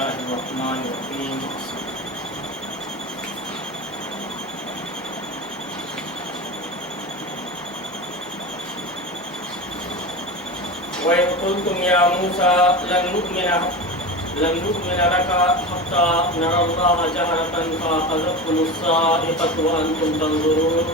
الله الرحمن الرحيم وإذ قلتم يا موسى لن نؤمن لك حتى نرى الله جهرة فأخذتكم الصاعقة وأنتم تنظرون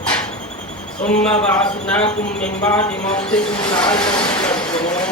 ثم بعثناكم من بعد موتكم لعلكم تذكرون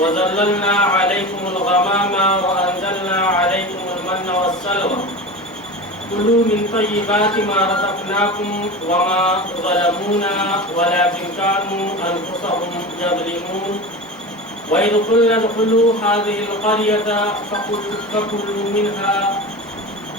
وظللنا عليكم الغمام وأنزلنا عليكم المن والسلوى كلوا من طيبات ما رزقناكم وما ظلمونا ولكن كانوا أنفسهم يظلمون وإذ قلنا ادخلوا هذه القرية فكلوا منها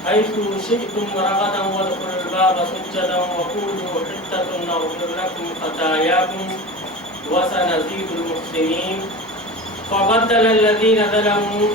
حيث شئتم رغدا وادخلوا الباب سجدا وقولوا حتة نغفر لكم خطاياكم وسنزيد المحسنين فبدل الذين ظلموا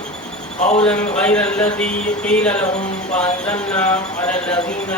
قولا غير الذي قيل لهم فأنزلنا على الذين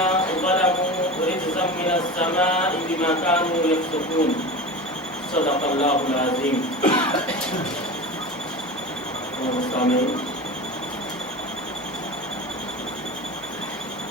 ظلموا رجزا من السماء بما كانوا يفسقون صدق اللہ العظیم.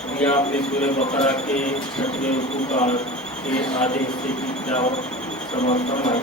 ابھی آپ نے سورہ بقرہ کے 6ویں رکوع کا کے آدھے حصے کی تلاوت سماعت فرمائی.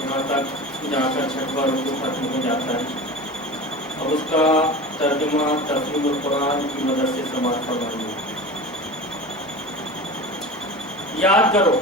یہاں تک جہاں کا 6واں رکوع ختم ہو جاتا ہے. اب اس کا ترجمہ تفسیر القرآن کی مدد سے سماعت فرمائیں. یاد کرو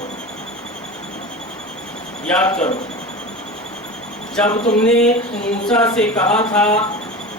جب تم نے موسیٰ سے کہا تھا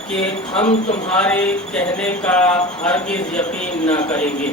کہ ہم تمہارے کہنے کا ہرگز یقین نہ کریں گے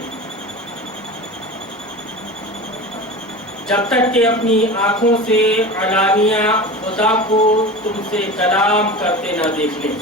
جب تک کہ اپنی آنکھوں سے علانیہ خدا کو تم سے کلام کرتے نہ دیکھ لیں.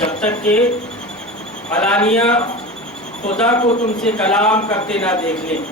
جب تک کہ علانیہ خدا کو تم سے کلام کرتے نہ دیکھ لیں.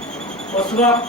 اس وقت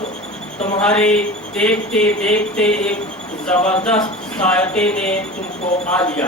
تمہارے دیکھتے دیکھتے ایک زبردست صاعقے نے تم کو آ لیا.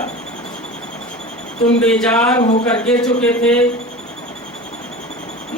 تم بے جان ہو کر گر چکے تھے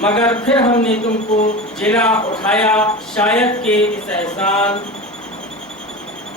مگر پھر ہم نے تم کو جلا اٹھایا شاید کہ اس احسان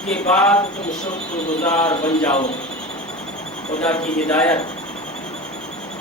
کے بعد تم شکر گزار بن جاؤ. خدا کی ہدایت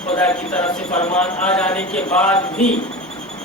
خدا کی طرف سے فرمان آ جانے کے بعد بھی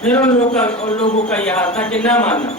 پھر ان لوگوں کا یہ حال تھا کہ نہ ماننا.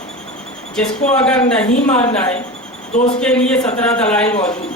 جس کو اگر نہیں ماننا ہے تو اس کے لیے 17 دلائل موجود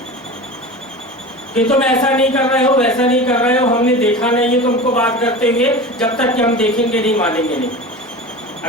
کہ تم ایسا نہیں کر رہے ہو ویسا نہیں کر رہے ہو. ہم نے دیکھا نہیں ہے تم کو بات کرتے ہوئے. جب تک کہ ہم دیکھیں گے نہیں مانیں گے نہیں.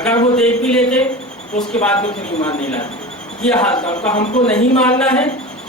اگر وہ دیکھ بھی لیتے تو اس کے بعد میں پھر ایمان نہیں لاتے. یہ حال تھا ان کا. ہم کو نہیں ماننا ہے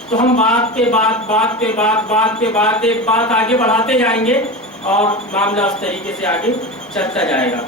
تو ہم بات پہ بات ایک بات آگے بڑھاتے جائیں گے اور معاملہ اس طریقے سے آگے چلتا جائے گا.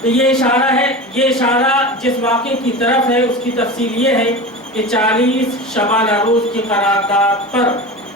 تو یہ اشارہ جس واقعے کی طرف ہے اس کی تفصیل یہ ہے کہ 40 شبانہ روز کی قرارداد پر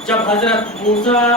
جب حضرت موسیٰ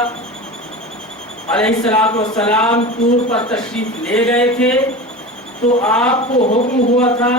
علیہ السلام طور پر تشریف لے گئے تھے تو آپ کو حکم ہوا تھا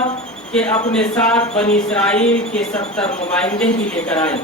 کہ اپنے ساتھ بنی اسرائیل کے 70 نمائندے بھی لے کر آئیں.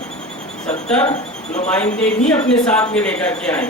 70 نمائندے بھی اپنے ساتھ میں لے کر کے آئیں.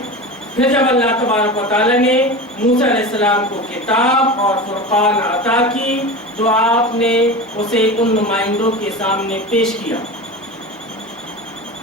پھر جب اللہ تبارک و تعالیٰ نے موسیٰ علیہ السلام کو کتاب اور فرقان عطا کی تو آپ نے اسے ان نمائندوں کے سامنے پیش کیا.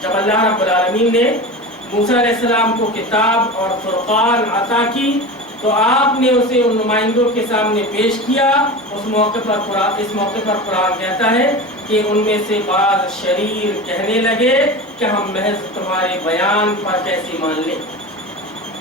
جب اللہ رب العالمین نے موسیٰ علیہ السلام کو کتاب اور فرقان عطا کی تو آپ نے اسے ان نمائندوں کے سامنے پیش کیا. اس موقع پر قرآن کہتا ہے کہ ان میں سے بعض شریر کہنے لگے کہ ہم محض تمہارے بیان پر کیسے مان لیں.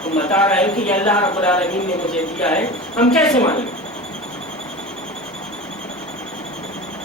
تم بتا رہے ہو کہ یہ اللہ رب العالمین نے مجھے دیا ہے ہم کیسے مان لیں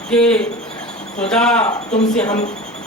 کہ خدا تم سے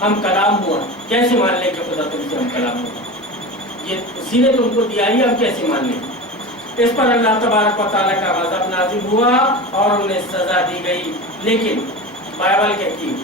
ہم کلام ہوا. کیسے مان لیں کہ خدا تم سے ہم کلام ہوا. یہ اسی نے تم کو دیا ہی ہم کیسے مان لیں. اس پر اللہ تبارک و تعالیٰ کا غضب نازل ہوا اور انہیں سزا دی گئی. لیکن بائبل کہتی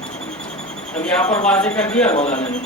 اب یہاں پر واضح کر دیا مولانا نے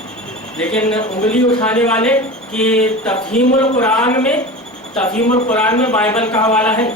لیکن انگلی اٹھانے والے کہ تفہیم القرآن میں بائبل کا حوالہ ہے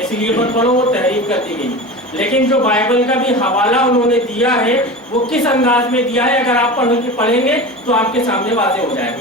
اس لیے مت پڑھو وہ تحریف کر دی گئی. لیکن جو بائبل کا بھی حوالہ انہوں نے دیا ہے وہ کس انداز میں دیا ہے اگر آپ پڑھیں گے تو آپ کے سامنے واضح ہو جائے گا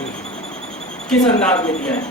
کس انداز میں دیا ہے.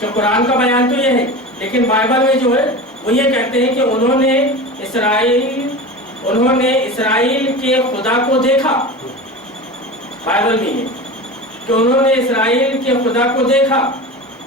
کہ قرآن کا بیان تو یہ ہے لیکن بائبل میں جو ہے وہ یہ کہتے ہیں کہ انہوں نے اسرائیل کے خدا کو دیکھا بائبل میں یہ کہ انہوں نے اسرائیل کے خدا کو دیکھا،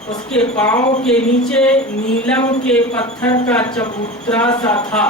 اس کے پاؤں کے نیچے نیلم کے پتھر کا چبوترا سا تھا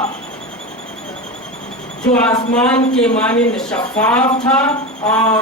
جو آسمان کے مانند شفاف تھا، اور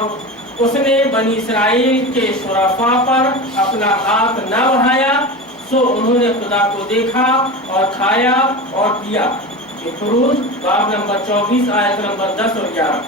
اس نے بنی اسرائیل کے شرفاء پر اپنا ہاتھ نہ بڑھایا، سو انہوں نے خدا کو دیکھا اور کھایا اور پیا۔ یہ خروج باب نمبر 24 آیت نمبر 10 اور 11۔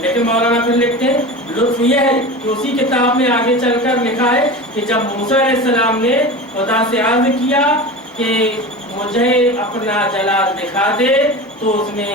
لیکن مولانا پھر لکھتے ہیں لطف یہ ہے کہ اسی کتاب میں آگے چل کر لکھا ہے کہ جب موسیٰ علیہ السلام نے خدا سے عرض کیا کہ مجھے اپنا جلال دکھا دے، تو اس نے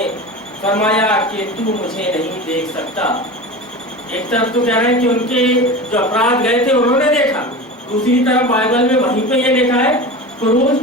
فرمایا کہ تو مجھے نہیں دیکھ سکتا۔ ایک طرف تو کہہ رہے ہیں کہ ان کے جو افراد گئے تھے انہوں نے دیکھا، دوسری طرف بائبل میں وہیں پہ یہ لکھا ہے خروج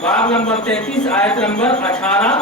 باب نمبر 33 آیت نمبر 18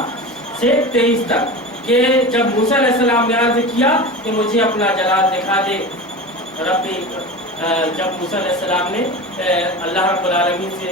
سے 23 تک کہ جب موسیٰ علیہ السلام نے عرض کیا کہ مجھے اپنا جلال دکھا دے ربی، جب موسیٰ علیہ السلام نے اللہ رب العالمین سے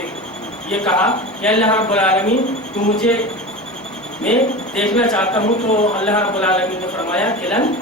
یہ کہا کہ اللہ رب العالمین تو مجھے میں دیکھنا چاہتا ہوں، تو اللہ رب العالمین نے فرمایا کہ لن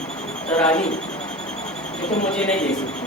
ترانی، کہ تم مجھے نہیں دیکھ سکتے،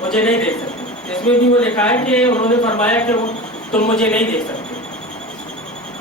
مجھے نہیں دیکھ سکتے۔ اس میں بھی وہ لکھا ہے کہ انہوں نے فرمایا کہ تم مجھے نہیں دیکھ سکتے،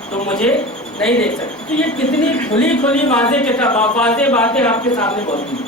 تم مجھے نہیں دیکھ سکتے۔ تو یہ کتنی کھلی کھلی واضح کتاب، واضح باتیں آپ کے سامنے موجود ہیں۔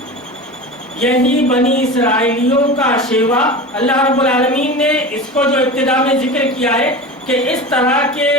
یہی بنی اسرائیلیوں کا شیوا اللہ رب العالمین نے اس کو جو ابتدا میں ذکر کیا ہے کہ اس طرح کے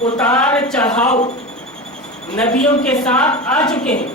اتار چڑھاؤ نبیوں کے ساتھ آ چکے ہیں۔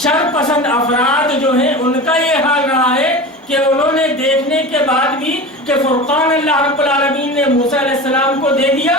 شر پسند افراد جو ہیں ان کا یہ حال رہا ہے کہ انہوں نے دیکھنے کے بعد بھی کہ فرقان اللہ رب العالمین نے موسیٰ علیہ السلام کو دے دیا،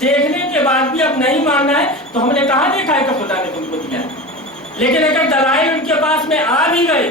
دیکھنے کے بعد بھی اب نہیں ماننا ہے، تو ہم نے کہاں دیکھا ہے کہ خدا نے تم کو دیا ہے؟ لیکن اگر دلائل ان کے پاس میں آ بھی گئے،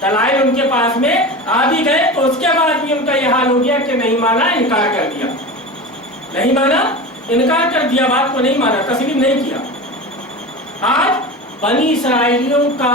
دلائل ان کے پاس میں آ بھی گئے، تو اس کے بعد بھی ان کا یہ حال ہو گیا کہ نہیں مانا، انکار کر دیا، نہیں مانا، انکار کر دیا، بات کو نہیں مانا، تسلیم نہیں کیا۔ آج بنی اسرائیلیوں کا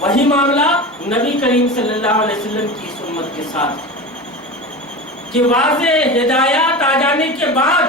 وہی معاملہ نبی کریم صلی اللہ علیہ وسلم کی سنت کے ساتھ کہ واضح ہدایات آ جانے کے بعد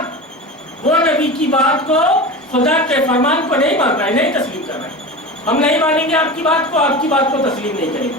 وہ نبی کی بات کو، خدا کے فرمان کو نہیں مان رہے، نہیں تسلیم کر رہے۔ ہم نہیں مانیں گے آپ کی بات کو، آپ کی بات کو تسلیم نہیں کریں گے۔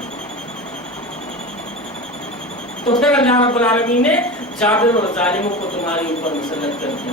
تو پھر اللہ رب العالمین نے جابر اور ظالموں کو تمہارے اوپر مسلط کر دیا،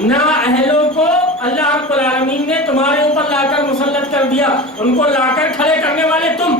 نا اہلوں کو اللہ رب العالمین نے تمہارے اوپر لا کر مسلط کر دیا، ان کو لا کر کھڑے کرنے والے تم،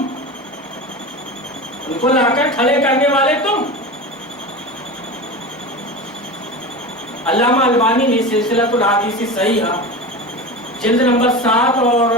ان کو لا کر کھڑے کرنے والے تم۔ علامہ البانی نے سلسلۃ الاحادیث الصحیحہ جلد نمبر 7 اور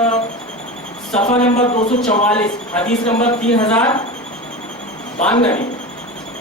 صفحہ نمبر 244 حدیث نمبر 3092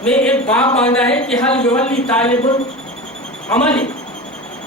میں ایک باب باندھا ہے کہ حل یولی طالب العمل،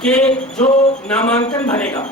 کہ جو نامانکن بھرے گا،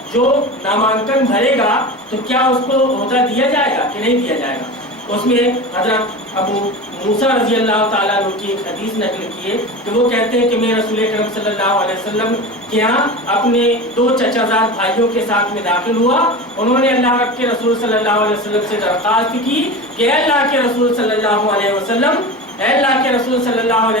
جو نامانکن بھرے گا تو کیا اس کو عہدہ دیا جائے گا کہ نہیں دیا جائے گا؟ اس میں حضرت ابو موسیٰ رضی اللہ تعالیٰ عنہ کی ایک حدیث نقل کی ہے کہ وہ کہتے ہیں کہ میں رسول اکرم صلی اللہ علیہ وسلم کے یہاں اپنے 2 چچا زاد بھائیوں کے ساتھ میں داخل ہوا، انہوں نے اللہ کے رسول صلی اللہ علیہ وسلم سے درخواست کی کہ اے اللہ کے رسول صلی اللہ علیہ وسلم، اے اللہ کے رسول صلی اللہ علیہ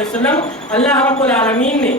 وسلم، اللہ رب العالمین نے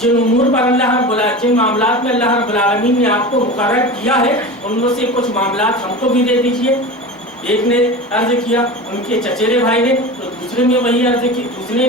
جن امور پر جن معاملات میں اللہ رب العالمین نے آپ کو مقرر کیا ہے، ان میں سے کچھ معاملات ہم کو بھی دے دیجئے۔ ایک نے عرض کیا، ان کے چچیرے بھائی نے، تو دوسرے نے وہی عرض کی، دوسرے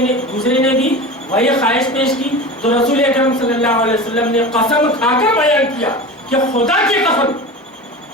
نے بھی وہی خواہش پیش کی، تو رسول اکرم صلی اللہ علیہ وسلم نے قسم کھا کر بیان کیا کہ خدا کی قسم،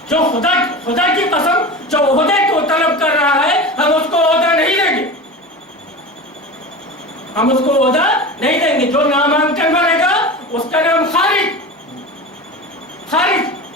جو خدا کی قسم جو عہدے کو طلب کر رہا ہے، ہم اس کو عہدہ نہیں دیں گے، ہم اس کو عہدہ نہیں دیں گے۔ جو نامانکن بنے گا اس کا نام خارج،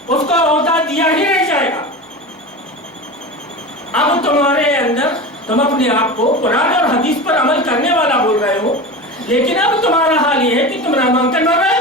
اس کو عہدہ دیا ہی نہیں جائے گا۔ اب تمہارے اندر تم اپنے آپ کو قرآن اور حدیث پر عمل کرنے والا بول رہے ہو، لیکن اب تمہارا حال یہ ہے کہ تم نامانکن بن رہے ہو۔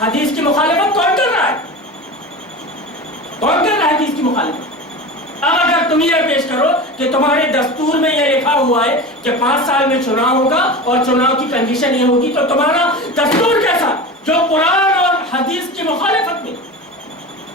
حدیث کی مخالفت کون کر رہا ہے؟ کون کر رہا ہے حدیث کی مخالفت؟ اب اگر تم یہ پیش کرو کہ تمہارے دستور میں یہ لکھا ہوا ہے کہ 5 سال میں چناؤ ہوگا اور چناؤ کی کنڈیشن یہ ہوگی، تو تمہارا دستور کیسا جو قرآن اور حدیث کی مخالفت میں؟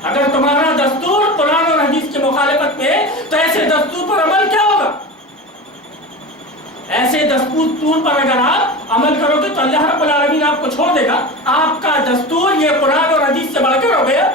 اگر تمہارا دستور قرآن اور حدیث کی مخالفت میں ہے تو ایسے دستور پر عمل کیا ہوگا؟ ایسے دستور پر اگر آپ عمل کرو گے تو اللہ رب العالمین آپ کو چھوڑ دے گا۔ آپ کا دستور یہ قرآن اور حدیث سے بڑھ کر ہو گیا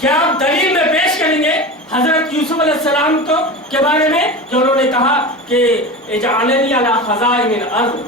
کہ آپ دلیل میں پیش حضرت یوسف علیہ السلام کو کے بارے میں جو انہوں نے کہا کہ اجعلنی علی خزائن الارض،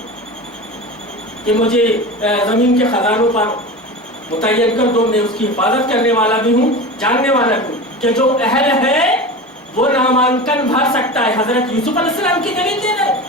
کہ مجھے زمین کے خزانوں پر متعین کر دو، میں اس کی حفاظت کرنے والا بھی ہوں، جاننے والا بھی ہوں کہ جو اہل ہے وہ ناممکن بھر سکتا ہے۔ حضرت یوسف علیہ السلام کی دلیل دے رہے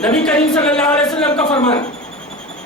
نبی کریم صلی اللہ علیہ وسلم کا فرمان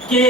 کہ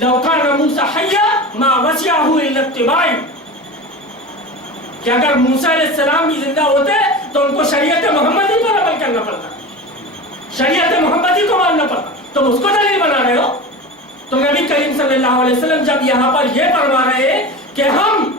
لو کان موسیٰ حیا ما وسعہ الا اتباعی، کہ اگر موسیٰ علیہ السلام بھی زندہ ہوتے تو ان کو شریعت محمدی پر عمل کرنا پڑتا، شریعت محمدی کو ماننا پڑتا، تم اس کو دلیل بنا رہے ہو۔ تو نبی کریم صلی اللہ علیہ وسلم جب یہاں پر یہ فرما رہے ہیں کہ ہم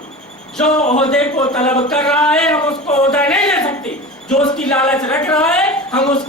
جو عہدے کو طلب کر رہا ہے ہم اس کو عہدہ نہیں لے سکتے، جو اس کی لالچ رکھ رہا ہے ہم اس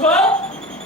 کو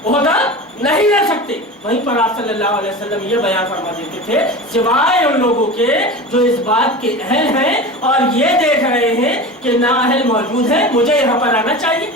عہدہ نہیں لے سکتے، وہیں پر آپ صلی اللہ علیہ وسلم یہ بیان فرما دیتے تھے سوائے ان لوگوں کے جو اس بات کے اہل ہیں اور یہ دیکھ رہے ہیں کہ نااہل موجود ہے، مجھے یہاں پر آنا چاہیے۔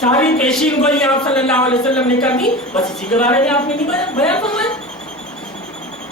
ساری پیشین گوئی آپ صلی اللہ علیہ وسلم نے کر دی، بس اسی کے بارے میں آپ نے بھی بیان فرمایا۔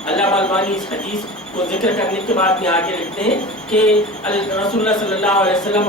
علامہ البانی اس حدیث کو ذکر کرنے کے بعد میں آگے لکھتے ہیں کہ رسول اللہ صلی اللہ علیہ وسلم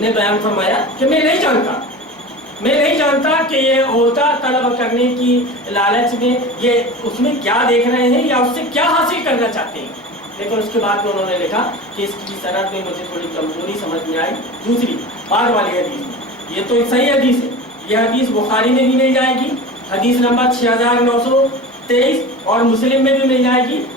نے بیان فرمایا کہ میں نہیں جانتا کہ یہ عہدہ طلب کرنے کی لالچ میں یہ اس میں کیا دیکھ رہے ہیں یا اس سے کیا حاصل کرنا چاہتے ہیں، لیکن اس کے بعد میں انہوں نے لکھا کہ اس کی سند میں مجھے تھوڑی کمزوری سمجھ میں آئی۔ دوسری بعد والی حدیث، یہ تو ایک صحیح حدیث ہے، یہ حدیث بخاری میں بھی مل جائے گی، حدیث نمبر 6923 اور مسلم میں بھی مل جائے گی،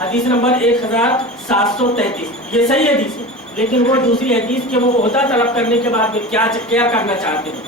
حدیث نمبر 1733، یہ صحیح حدیث ہے۔ لیکن وہ دوسری حدیث کہ وہ عہدہ طلب کرنے کے بعد میں کیا کرنا چاہتے ہیں،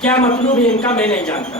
کیا مطلوب ہے ان کا، میں نہیں جانتا۔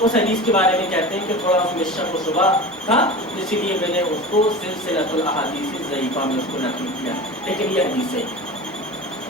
اس حدیث کے بارے میں کہتے ہیں کہ تھوڑا اس میں شک و شبہ تھا، اسی لیے میں نے اس کو سلسلۃ الاحادیث ضعیفہ میں اس کو نقل کیا، لیکن یہ حدیث ہے۔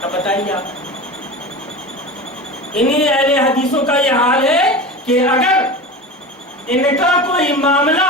اب بتائیے آپ، انہی اہل حدیثوں کا یہ حال ہے کہ اگر ان کا کوئی معاملہ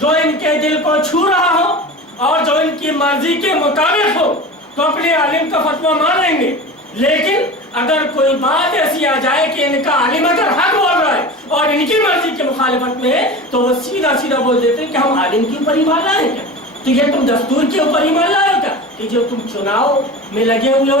جو ان کے دل کو چھو رہا ہو اور جو ان کی مرضی کے مطابق ہو تو اپنے عالم کا فتویٰ مان لیں گے، لیکن اگر کوئی بات ایسی آ جائے کہ ان کا عالم اگر حق بول رہا ہے اور ان کی مرضی کے مخالفت میں ہے تو وہ سیدھا بول دیتے ہیں کہ ہم عالم کے اوپر ایمان لائے ہیں کیا، تو یہ تم دستور کے اوپر ایمان لائے ہو کیا، کہ جو تم چناؤ میں لگے ہوئے ہو،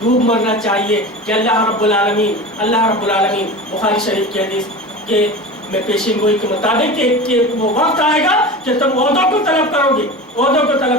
ڈوب مرنا چاہیے کہ اللہ رب العالمین بخاری شریف کی حدیث کہ میں پیشین گوئی کے مطابق کہ وہ وقت آئے گا کہ تم عہدوں کو طلب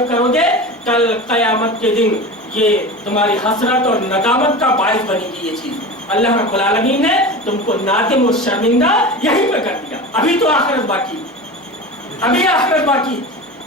کرو گے، کل قیامت کے دن یہ تمہاری حسرت اور ندامت کا باعث بنے گی یہ چیز۔ اللہ رب العالمین نے تم کو نادم اور شرمندہ یہیں پہ کر دیا، ابھی تو آخرت باقی،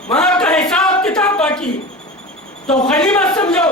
وہاں کا حساب کتاب باقی، تو غنیمت سمجھو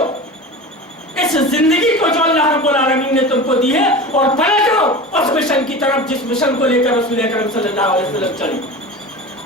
اس زندگی کو جو اللہ رب العالمین نے تم کو دی ہے اور پلٹ جاؤ اس مشن کی طرف جس مشن کو لے کر رسول اکرم صلی اللہ علیہ وسلم چلے،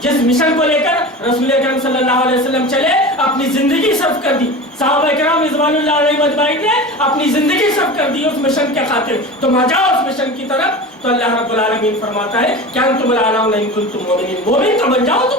جس مشن کو لے کر رسول اکرم صلی اللہ علیہ وسلم چلے، اپنی زندگی صرف کر دی، صحابہ کرام رضوان اللہ علیہم اجمعین نے اپنی زندگی صرف کر دی اس مشن کے خاطر، تم آ جاؤ اس مشن کی طرف۔ تو اللہ رب العالمین فرماتا ہے کہ انتم الاعلون ان کنتم مؤمنین، مومن تو بن جاؤ،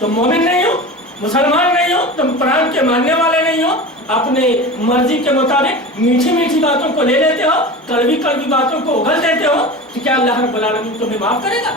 تم مومن نہیں ہو، مسلمان نہیں ہو، تم قرآن کے ماننے والے نہیں ہو، اپنے مرضی کے مطابق میٹھی باتوں کو لے لیتے ہو، کڑوی باتوں کو اگل دیتے ہو، تو کیا اللہ رب العالمین تمہیں معاف کرے گا؟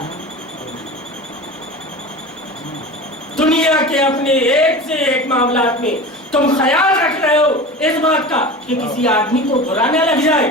دنیا کے اپنے ایک سے ایک معاملات میں تم خیال رکھ رہے ہو اس بات کا کہ کسی آدمی کو برا نہ لگ جائے،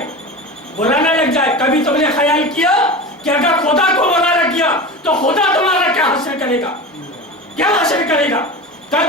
کبھی تم نے خیال کیا کہ اگر خدا کو برا لگ گیا تو خدا تمہارا کیا حشر کرے گا؟ کل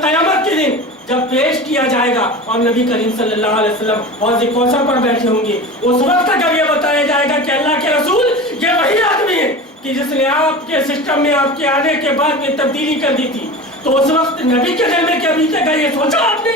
قیامت کے دن جب پیش کیا جائے گا اور نبی کریم صلی اللہ علیہ وسلم حوض کوثر پر بیٹھے ہوں گے، اس وقت تک یہ بتایا جائے گا کہ اللہ کے رسول یہ وہی آدمی ہے کہ جس نے آپ کے سسٹم میں آپ کے آنے کے بعد میں تبدیلی کر دی تھی۔ تو اس وقت نبی کے دل میں کیا بیتے گا یہ سوچا آپ نے؟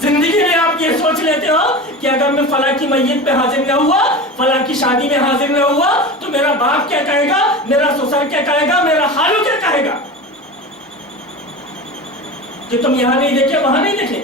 زندگی میں آپ یہ سوچ لیتے ہو کہ اگر میں فلاں کی میت پہ حاضر نہ ہوا، فلاں کی شادی میں حاضر نہ ہوا تو میرا باپ کیا کہے گا، میرا سسر کیا کہے گا، میرا خالو کیا کہے گا؟ کہ تم یہاں نہیں دیکھے وہاں نہیں دیکھے۔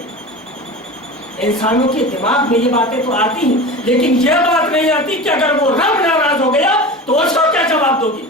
انسانوں کے دماغ میں یہ باتیں تو آتی ہیں، لیکن یہ بات نہیں آتی کہ اگر وہ رب ناراض ہو گیا تو اس کو کیا جواب دو گی؟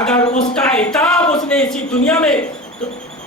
اگر اس کا عتاب اس نے اسی دنیا میں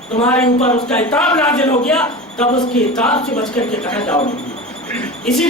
تمہارے اوپر اس کا عتاب نازل ہو گیا تب اس کے عتاب سے بچ کر کے کہاں جاؤ گے؟ اسی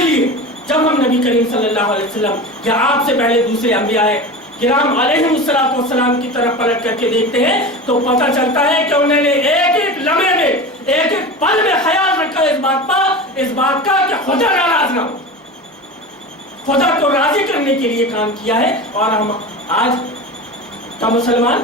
لیے جب ہم نبی کریم صلی اللہ علیہ وسلم یا آپ سے پہلے دوسرے انبیاء کرام علیہم کی طرف پلٹ کر کے دیکھتے ہیں تو پتہ چلتا ہے کہ انہوں نے ایک ایک لمحے میں ایک ایک پل میں خیال رکھا اس بات کا کہ خدا ناراض نہ ہو، خدا کو راضی کرنے کے لیے کام کیا ہے۔ اور ہم آج کا مسلمان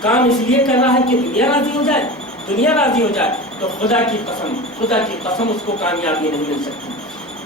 کام اس لیے کر رہا ہے کہ دنیا راضی ہو جائے، دنیا راضی ہو جائے، تو خدا کی قسم اس کو کامیابی نہیں مل سکتی۔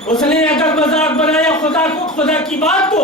اس نے اگر مذاق بنایا خدا کو، خدا کی بات کو،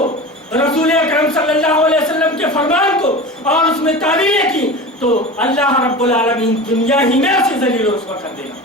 رسول اکرم صلی اللہ علیہ وسلم کے فرمان کو، اور اس میں تعبیریں کی، تو اللہ رب العالمین دنیا ہی میں اسے ذلیل و رسوا کر دے گا۔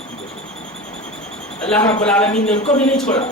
اللہ رب العالمین نے ان کو بھی نہیں چھوڑا،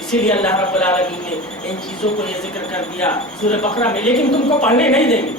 اسی لیے اللہ رب العالمین نے ان چیزوں کو یہ ذکر کر دیا سورہ بقرہ میں۔ لیکن تم کو پڑھنے نہیں دیں گے،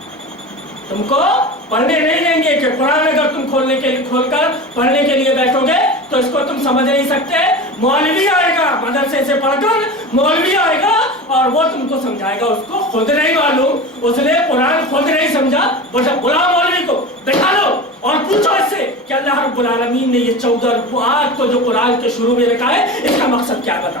تم کو پڑھنے نہیں دیں گے کہ قرآن اگر تم کھول کر پڑھنے کے لیے بیٹھو گے تو اس کو تم سمجھ نہیں سکتے۔ مولوی آئے گا مدرسے سے پڑھ کر، مولوی آئے گا اور وہ تم کو سمجھائے گا، اس کو خود نہیں معلوم، اس نے قرآن خود نہیں سمجھا، بلا مولوی کو بٹھا لو اور پوچھو اس سے کہ اللہ رب العالمین نے یہ 14 رکوعات کو جو قرآن کے شروع میں رکھا ہے اس کا مقصد کیا ہے بتا،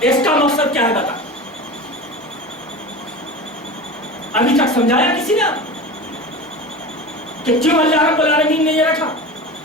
اس کا مقصد کیا ہے بتا۔ ابھی تک سمجھایا کسی نے کہ کیوں اللہ رب العالمین نے یہ رکھا؟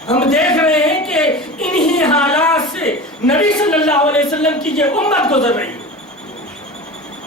ہم دیکھ رہے ہیں کہ انہی حالات سے نبی صلی اللہ علیہ وسلم کی یہ امت گزر رہی ہے،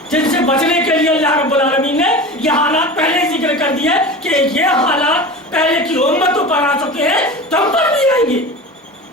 جن سے بچنے کے لیے اللہ رب العالمین نے یہ حالات پہلے ذکر کر دیا کہ یہ حالات پہلے کی امتوں پر آ چکے ہیں، تم پر بھی آئیں گے،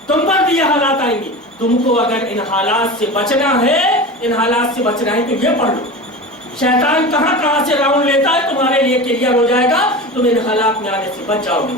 تم پر بھی یہ حالات آئیں گے۔ تم کو اگر ان حالات سے بچنا ہے تو یہ پڑھ لو۔ شیطان کہاں سے راؤنڈ لیتا ہے تمہارے لیے کلیئر ہو جائے گا، تم ان حالات میں آنے سے بچ جاؤ گے۔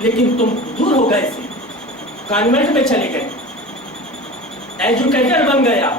لیکن تم دور ہو گئے سے، کانوینٹ میں چلے گئے، ایجوکیٹر بن گیا،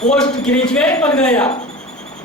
پوسٹ گریجویٹ بن گیا،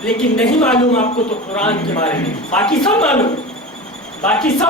لیکن نہیں معلوم آپ کو تو قرآن کے بارے میں، باقی سب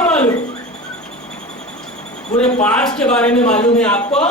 معلوم، پورے پارٹس کے بارے میں معلوم ہے آپ کو،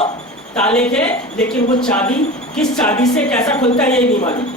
تالے کے، لیکن وہ چابی کس چابی سے کیسا کھلتا ہے یہ نہیں معلوم۔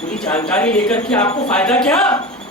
پوری جانکاری لے کر کے آپ کو فائدہ کیا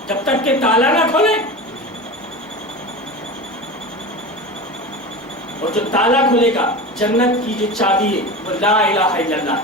جب تک کہ تالا نہ کھولے؟ اور جو تالا کھلے گا جنت کی جو چابی ہے وہ لا الہ الا اللہ،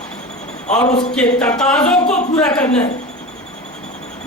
اور اس کے تقاضوں کو پورا کرنا ہے۔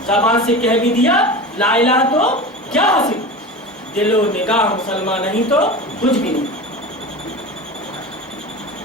زبان سے کہہ بھی دیا لا الہ تو کیا حاصل، دل و نگاہ مسلمان نہیں تو کچھ بھی نہیں۔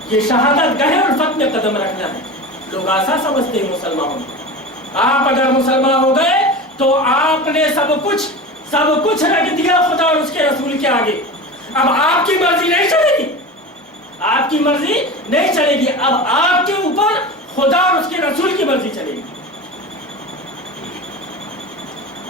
یہ شہادت گہر الفت میں قدم رکھنا ہے۔ لوگ آسان سمجھتے ہیں مسلمان، آپ اگر مسلمان ہو گئے تو آپ نے سب کچھ رکھ دیا خدا اور اس کے رسول کے آگے۔ اب آپ کی مرضی نہیں چلے گی، آپ کی مرضی نہیں چلے گی، اب آپ کے اوپر خدا اور اس کے رسول کی مرضی چلے گی۔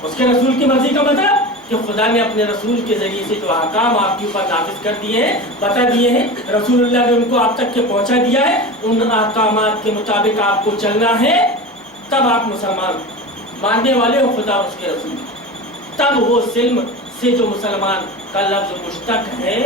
اس کے رسول کی مرضی کا مطلب کہ خدا نے اپنے رسول کے ذریعے سے جو احکام آپ کے اوپر نافذ کر دیے ہیں، بتا دیے ہیں، رسول اللہ نے ان کو آپ تک کے پہنچا دیا ہے، ان احکامات کے مطابق آپ کو چلنا ہے، تب آپ مسلمان ماننے والے ہو خدا اور اس کے رسول۔ تب وہ سلم سے جو مسلمان کا لفظ مشتق ہے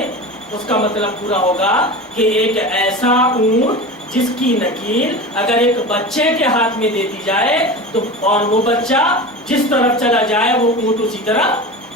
اس کا مطلب پورا ہوگا کہ ایک ایسا اونٹ جس کی نکیل اگر ایک بچے کے ہاتھ میں دے دی جائے تو اور وہ بچہ جس طرف چلا جائے وہ اونٹ اسی طرح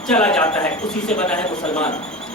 چلا جاتا ہے، اسی سے بنا ہے مسلمان۔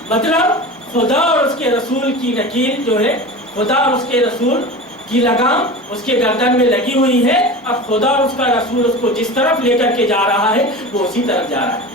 مطلب خدا اور اس کے رسول کی نکیل جو ہے، خدا اور اس کے رسول کی لگام اس کے گردن میں لگی ہوئی ہے، اب خدا اور اس کا رسول اس کو جس طرف لے کر کے جا رہا ہے وہ اسی طرف جا رہا ہے۔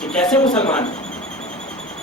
کہ کیسے مسلمان ہیں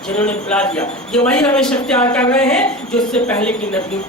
جنہوں نے بلا دیا، یہ وہی روش اختیار کر رہے ہیں جو اس سے پہلے کی نبیوں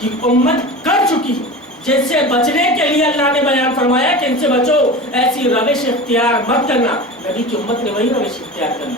کی امت کر چکی ہے، جس سے بچنے کے لیے اللہ نے بیان فرمایا کہ ان سے بچو، ایسی روش اختیار مت کرنا۔ نبی کی امت نے وہی روش اختیار کرنا۔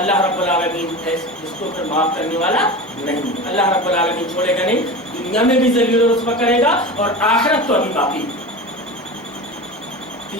اللہ رب العالمین اس کو پھر معاف کرنے والا نہیں، اللہ رب العالمین چھوڑے گا نہیں، دنیا میں بھی ذلیل و رسوا کرے گا اور آخرت تو ابھی باقی۔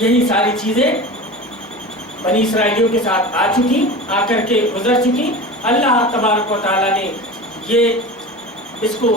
یہی ساری چیزیں بنی اسرائیلیوں کے ساتھ آ چکی، آ کر کے گزر چکی۔ اللہ تبارک و تعالیٰ نے یہ اس کو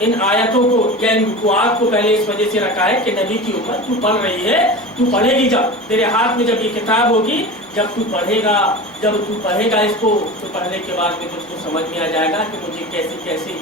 ان آیتوں کو یا ان رکوعات کو پہلے اس وجہ سے رکھا ہے کہ نبی کی امت تو پڑھ رہی ہے، تو پڑھے گی، جب تیرے ہاتھ میں جب یہ کتاب ہوگی، جب تو پڑھے گا اس کو، تو پڑھنے کے بعد میں تجھ کو سمجھ میں آ جائے گا کہ مجھے کیسے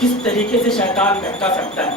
کس طریقے سے شیطان بہکا سکتا ہے،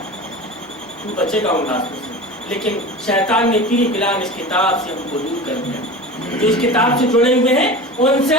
تو بچے گا ان راستوں سے۔ لیکن شیطان نے پیر پلان اس کتاب سے ہم کو دور کر دیا۔ جو اس کتاب سے جڑے ہوئے ہیں ان سے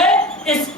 اس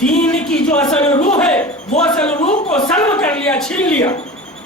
دین کی جو اصل روح ہے وہ اصل روح کو سلب کر لیا، چھین لیا۔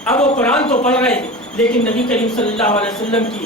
اب وہ قرآن تو پڑھ رہے ہیں لیکن نبی کریم صلی اللہ علیہ وسلم کی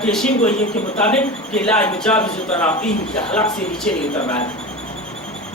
پیشین گوئی کے مطابق کہ لا یجاوز تراقیہم، کہ حلق سے نیچے نہیں اتر رہا ہے،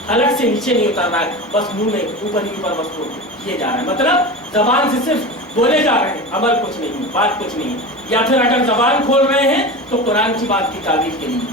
حلق سے نیچے نہیں اتر رہا ہے، بس منہ میں اوپر ہی اوپر بس کیے جا رہا ہے، مطلب زبان سے صرف بولے جا رہے ہیں، عمل کچھ نہیں، بات کچھ نہیں، یا پھر اگر زبان کھول رہے ہیں تو قرآن کی بات کی تعبیر کے لیے۔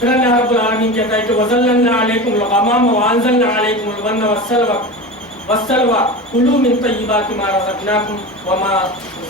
پھر اللہ رب العالمین کہتا ہے کہ وَظَلَّلْنَا عَلَيْكُمُ الْغَمَامَ وَأَنزَلْنَا عَلَيْكُمُ الْمَنَّ وَالسَّلْوَىٰ كُلُوا مِن طَيِّبَاتِ مَا رَزَقْنَاكُمْ وَمَا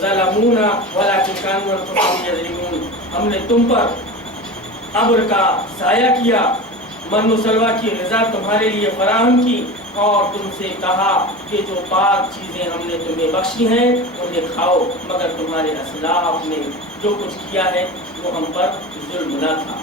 ظَلَمُونَا وَلَٰكِن كَانُوا أَنفُسَهُمْ يَظْلِمُونَ، ہم نے تم پر ابر کا سایہ کیا، من و سلوہ کی غذا تمہارے لیے فراہم کی، اور تم سے کہا کہ جو پاک چیزیں ہم نے تمہیں بخشی ہیں انہیں کھاؤ، مگر تمہارے اسلاف نے جو کچھ کیا ہے وہ ہم پر ظلم نہ تھا،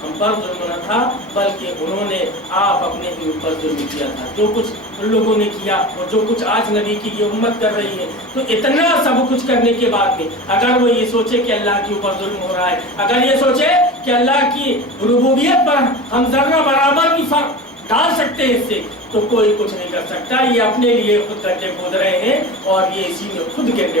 ہم پر ظلم نہ تھا بلکہ انہوں نے آپ اپنے ہی اوپر ظلم کیا تھا۔ جو کچھ ان لوگوں نے کیا اور جو کچھ آج نبی کی یہ امت کر رہی ہے، تو اتنا سب کچھ کرنے کے بعد میں اگر وہ یہ سوچے کہ اللہ کے اوپر ظلم ہو رہا ہے، اگر یہ سوچے کہ اللہ کی ربوبیت پر ہم ذرہ برابر کی فرق ڈال سکتے ہیں اس سے، تو کوئی کچھ نہیں کر سکتا۔ یہ اپنے لیے خود گڈھے کھود رہے ہیں اور یہ اسی میں خود گرنے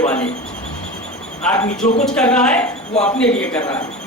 والے ہیں۔ آدمی جو کچھ کر رہا ہے وہ اپنے لیے کر رہا ہے۔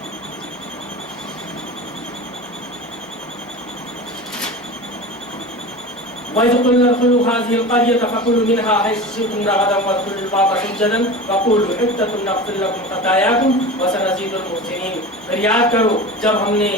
وَإِذْ قُلْنَا ادْخُلُوا هَٰذِهِ الْقَرْيَةَ فَكُلُوا مِنْهَا حَيْثُ شِئْتُمْ رَغَدًا وَادْخُلُوا الْبَابَ سُجَّدًا وَقُولُوا حِطَّةٌ نَغْفِرْ لَكُمْ خَطَايَاكُمْ وَسَنَزِيدُ الْمُحْسِنِينَ۔ پھر یاد کرو جب ہم نے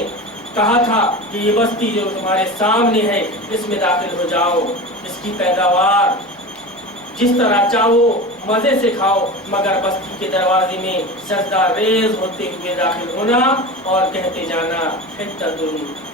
کہا تھا کہ یہ بستی جو تمہارے سامنے ہے اس میں داخل ہو جاؤ، اس کی پیداوار جس طرح چاہو مزے سے کھاؤ، مگر بستی کے دروازے میں سجدہ ریز ہوتے ہوئے داخل ہونا اور کہتے جانا حِطَّةٌ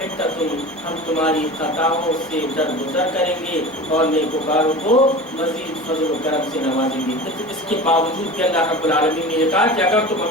حِطَّةٌ، ہم تمہاری خطاؤں سے درگزر کریں گے اور نیکوکاروں کو مزید فضل و کرم سے نوازیں گے۔ اس کے باوجود کہ اللہ رب العالمین نے یہ کہا کہ اگر تم اب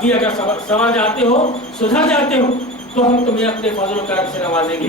بھی اگر سمجھ جاتے ہو، سدھر جاتے ہو، تو ہم تمہیں اپنے فضل و کرم سے نوازیں گے۔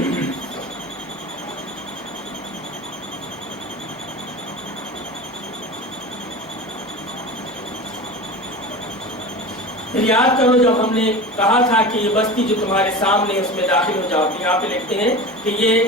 پھر یاد کرو جب ہم نے کہا تھا کہ یہ بستی جو تمہارے سامنے اس میں داخل ہو جاؤ، یہاں پہ لکھتے ہیں کہ یہ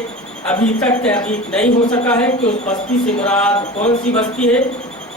ابھی تک تحقیق نہیں ہو سکا ہے کہ اس بستی سے مراد کون سی بستی ہے۔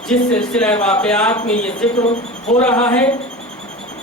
جس سلسلہ واقعات میں یہ ذکر ہو رہا ہے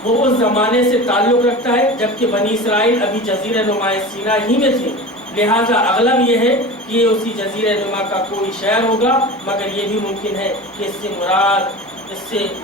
وہ اس زمانے سے تعلق رکھتا ہے جبکہ بنی اسرائیل ابھی جزیرہ نما سینا ہی میں تھے، لہٰذا اغلب یہ ہے کہ یہ اسی جزیرہ نما کا کوئی شہر ہوگا، مگر یہ بھی ممکن ہے کہ اس سے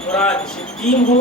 مراد شتیم ہو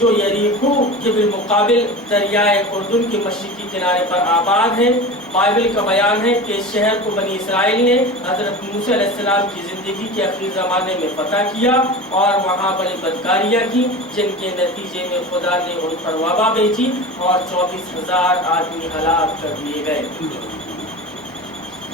جو یریخو کے بالمقابل دریائے اردن کے مشرقی کنارے پر آباد ہے۔ بائبل کا بیان ہے کہ اس شہر کو بنی اسرائیل نے حضرت موسیٰ علیہ السلام کی زندگی کے آخری زمانے میں فتح کیا اور وہاں بڑی بدکاریاں کی، جن کے نتیجے میں خدا نے ان پر وبا بھیجی اور 24,000 آدمی ہلاک کر دیے گئے۔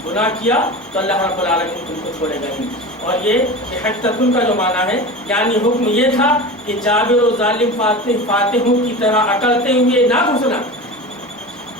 گناہ کیا تو اللہ رب العالمین تم کو چھوڑے گا نہیں۔ اور یہ حِطَّةٌ کا جو معنی ہے یعنی حکم یہ تھا کہ جابر و ظالم فاتحوں کی طرح اکڑتے ہوئے نہ گھسنا،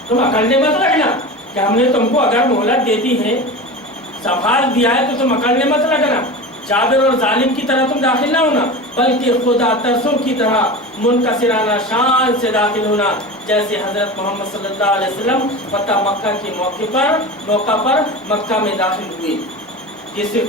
تم اکڑنے مت لگنا کہ ہم نے تم کو اگر مہلت دیتی ہے، سنبھال دیا ہے، تو تم اکڑنے مت لگنا، جابر اور ظالم کی طرح تم داخل نہ ہونا، بلکہ خدا ترسوں کی طرح منکسرانہ شان سے داخل ہونا، جیسے حضرت محمد صلی اللہ علیہ وسلم فتح مکہ کے موقع پر مکہ میں داخل ہوئے۔ یہ صرف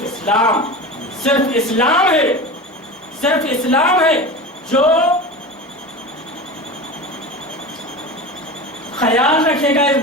اسلام ہے جو خیال رکھے گا اس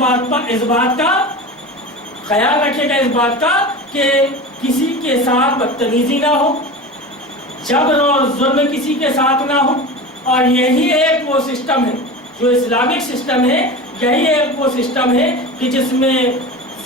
بات کا کہ کسی کے ساتھ بدتمیزی نہ ہو، جبر اور ظلم کسی کے ساتھ نہ ہو، اور یہی ایک وہ سسٹم ہے جو اسلامک سسٹم ہے، یہی ایک وہ سسٹم ہے کہ جس میں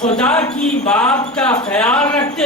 خدا کی بات کا خیال رکھتے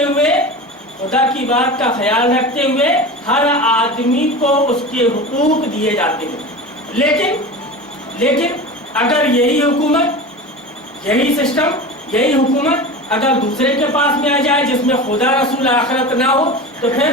ہوئے ہر آدمی کو اس کے حقوق دیے جاتے ہیں۔ لیکن اگر یہی حکومت اگر دوسرے کے پاس میں آ جائے جس میں خدا رسول آخرت نہ ہو، تو پھر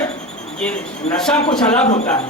یہ نشہ کچھ الگ ہوتا ہے،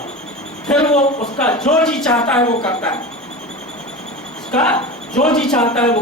پھر وہ اس کا جو جی چاہتا ہے وہ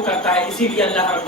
کرتا ہے، اسی لیے اللہ رب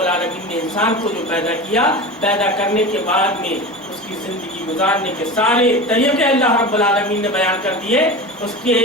العالمین نے انسان کو جو پیدا کیا، پیدا کرنے کے بعد میں اس کی کی زندگی گزارنے کے سارے طریقے اللہ رب العالمین نے بیان کر دیے. اس کے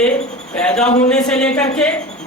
پیدا ہونے سے لے کر کے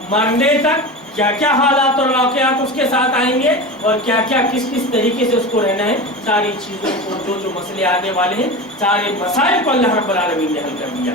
مرنے تک کیا کیا حالات اور واقعات اس کے ساتھ آئیں گے اور کیا کیا کس طریقے سے اس کو رہنا ہے، ساری چیزوں کو جو مسئلے آنے والے ہیں سارے مسائل کو اللہ رب العالمین نے حل کر دیا.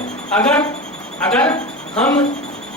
اگر ہم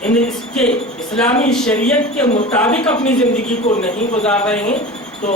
اس کے اسلامی شریعت کے مطابق اپنی زندگی کو نہیں گزار رہے ہیں تو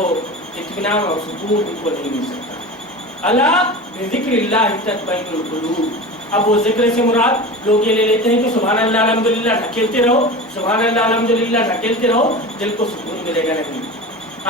اطمینان اور سکون ان کو نہیں مل سکتا. اللہ بذکر اللہ تطمئن القلوب. اب وہ ذکر سے مراد لوگ یہ لے لیتے ہیں کہ سبحان اللہ الحمدللہ ڈھکیلتے رہو، سبحان اللہ الحمدللہ ڈھکیلتے رہو، دل کو سکون ملے گا نہیں.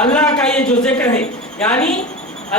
اللہ کا یہ جو ذکر ہے، یعنی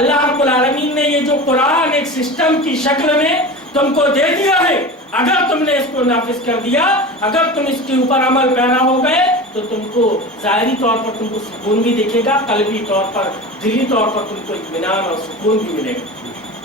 اللہ رب العالمین نے یہ جو قرآن ایک سسٹم کی شکل میں تم کو دے دیا ہے، اگر تم نے اس کو نافذ کر دیا، اگر تم اس کے اوپر عمل پیرا ہو گئے تو تم کو ظاہری طور پر تم کو سکون بھی دکھے گا، قلبی طور پر دلی طور پر تم کو اطمینان اور سکون بھی ملے گا.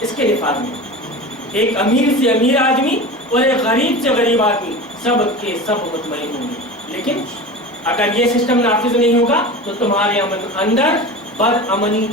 اس کے نفاذ میں ایک امیر سے امیر آدمی اور ایک غریب سے غریب آدمی سب کے سب مطمئن ہوں گے. لیکن اگر یہ سسٹم نافذ نہیں ہوگا تو تمہارے اندر بد امنی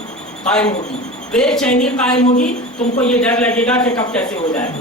قائم ہوگی، بے چینی قائم ہوگی. تم کو یہ ڈر لگے گا کہ کب کیسے ہو جائے گا،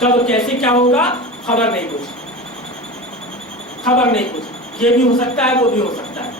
کب کیسے کیا ہوگا، خبر نہیں کچھ، یہ بھی ہو سکتا ہے وہ بھی ہو سکتا ہے.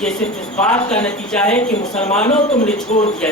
یہ صرف اس بات کا نتیجہ ہے کہ مسلمانوں تم نے چھوڑ دیا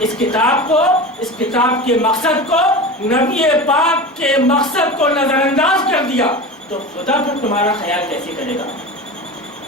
اس کتاب کو، اس کتاب کے مقصد کو، نبی پاک کے مقصد کو نظر انداز کر دیا. تو خدا پھر تمہارا خیال کیسے کرے گا؟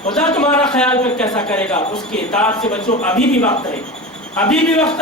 خدا تمہارا خیال پھر کیسا کرے گا؟ اس کی اطاعت سے بچو. ابھی بھی وقت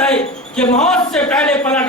ہے کہ موت سے پہلے پلٹ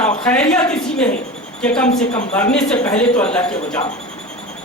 آؤ. خیریت اسی میں ہے کہ کم سے کم مرنے سے پہلے تو اللہ کے ہو جاؤ.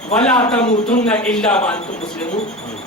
وَلَا تَمُوتُنَّ إِلَّا وَأَنْتُمْ مُسْلِمُونَ.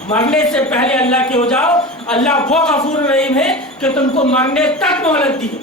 مرنے سے پہلے اللہ کے ہو جاؤ. اللہ وہ غفور رحیم ہے کہ تم کو مرنے تک مہلت دی ہے،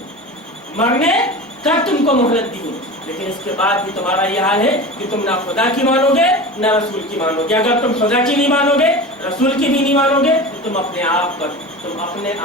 لیکن اس کے بعد بھی تمہارا یہ حال ہے کہ تم نہ خدا کی مانو گے نہ رسول کی مانو گے. اگر تم خدا کی نہیں مانو گے، رسول کی بھی نہیں مانو گے تو تم اپنے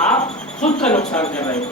آپ خود کا نقصان کر رہے ہو.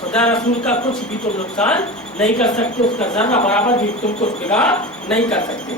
خدا رسول کا کچھ بھی تم نقصان نہیں کر سکتے، اس کا ذرہ برابر بھی تم کو بگاڑ نہیں کر سکتے.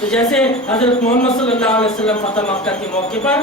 تو جیسے حضرت محمد صلی اللہ علیہ وسلم فتح مکہ کے موقع پر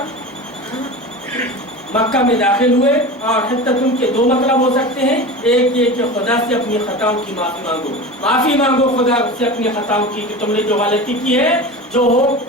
مکہ میں داخل ہوئے، اور حتتن کے دو مطلب ہو سکتے ہیں. ایک یہ کہ خدا سے اپنی خطاؤں کی معافی مانگو خدا سے اپنی خطاؤں کی، کہ تم نے جو غلطی کی ہے، جو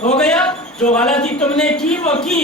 ہو گیا، جو غلطی تم نے کی وہ کی،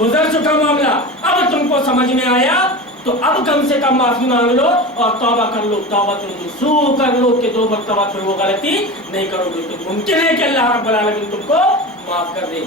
گزر چکا معاملہ، اب تم کو سمجھ میں آیا تو اب کم سے کم معافی مانگ لو اور توبہ کر لو، توبۃ نصوح کر لو کہ 2 مرتبہ پھر وہ غلطی نہیں کرو گے. تو ممکن ہے کہ اللہ رب العالمین تم کو معاف کر دے.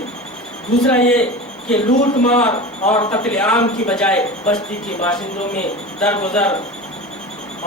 دوسرا یہ کہ لوٹ مار اور قتل عام کی بجائے بستی کے باشندوں میں درگزر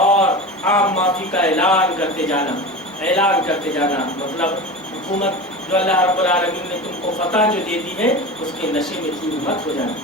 اور عام معافی کا اعلان کرتے جانا. مطلب حکومت جو اللہ رب العالمین نے تم کو فتح جو دے دی ہے اس کے نشے میں چور مت ہو جانا.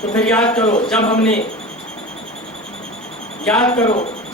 تو پھر یاد کرو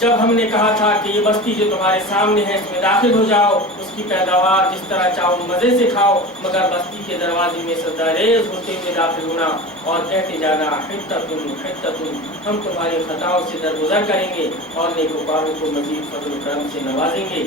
جب ہم نے کہا تھا کہ یہ بستی جو تمہارے سامنے ہے اس میں داخل ہو جاؤ، اس کی پیداوار جس طرح چاہو مزے سے کھاؤ، مگر بستی کے دروازے میں سداریز ہوتے ہوئے داخل ہونا اور کہتے جانا حتتن، ہم تمہاری خطاؤں سے درگزر کریں گے اور نیکوکاروں کو مزید فضل و کرم سے نوازیں گے.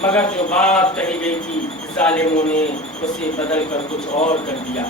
مگر جو بات کہی گئی تھی ظالموں نے اسے بدل کر کچھ اور کر دیا.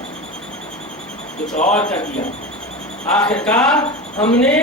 آخرکار ہم نے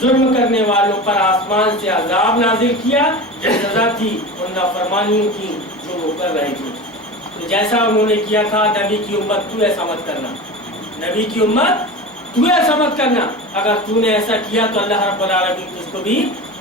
ظلم کرنے والوں پر آسمان سے عذاب نازل کیا جو سزا تھی ان نافرمانیوں کی جو وہ کر رہے تھے. تو جیسا انہوں نے کیا تھا، نبی کی امت تو ایسا مت کرنا. اگر تو نے ایسا کیا تو اللہ رب العالمین اس کو بھی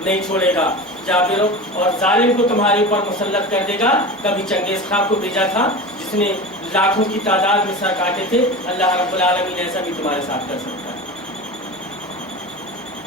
نہیں چھوڑے گا. جابر اور ظالم کو تمہارے اوپر مسلط کر دے گا. کبھی چنگیز خان کو بھیجا تھا جس نے لاکھوں کی تعداد میں سر کاٹے تھے. اللہ رب العالمین ایسا بھی تمہارے ساتھ کر سکتا ہے،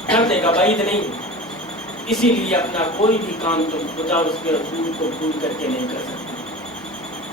کر دے گا، بعید نہیں. اسی لیے اپنا کوئی بھی کام تم خدا اور اس کے رسول کو بھول کر کے نہیں کر سکتے.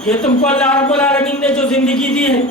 یہ تم کو اللہ رب العالمین نے جو زندگی دی ہے،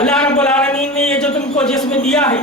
اللہ رب العالمین نے یہ جو تم کو جسم دیا ہے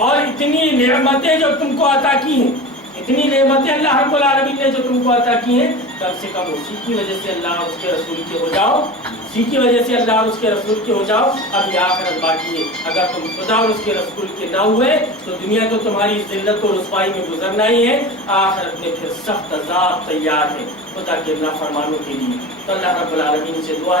اور اتنی نعمتیں جو تم کو عطا کی ہیں، اتنی نعمتیں اللہ رب العالمین نے جو تم کو عطا کی ہیں، کم سے کم اسی کی وجہ سے اللہ اور اس کے رسول کے ہو جاؤ، اسی کی وجہ سے اللہ اور اس کے رسول کے ہو جاؤ. اب یہ آخرت باقی ہے. اگر تم خدا اور اس کے رسول کے نہ ہوئے تو دنیا تو تمہاری ذلت اور رسوائی میں گزرنا ہی ہے، آخرت میں پھر سخت عذاب تیار ہے خدا کے نافرمانوں کے لیے. تو اللہ رب العالمین سے دعا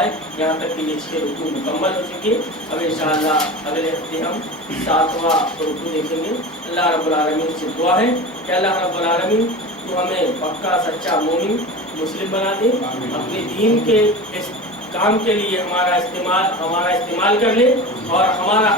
ہے. یہاں تک کہ یہ 6 رکوع مکمل ہو چکے. اب انشاءاللہ اگلے ہفتے ہم 7واں رکوع دیکھیں گے. اللہ رب العالمین سے دعا ہے کہ اللہ رب العالمین تو ہمیں پکا سچا مومن مسلم بنا دے، اپنے دین کے اس کام کے لیے ہمارا استعمال کر لے، اور ہمارا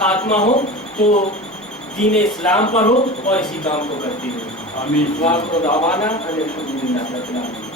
خاتمہ ہو تو دین اسلام پر ہو اور اسی کام کو کرتے ہوئے. آمین. دعوانا الحمدللہ رب العالمین.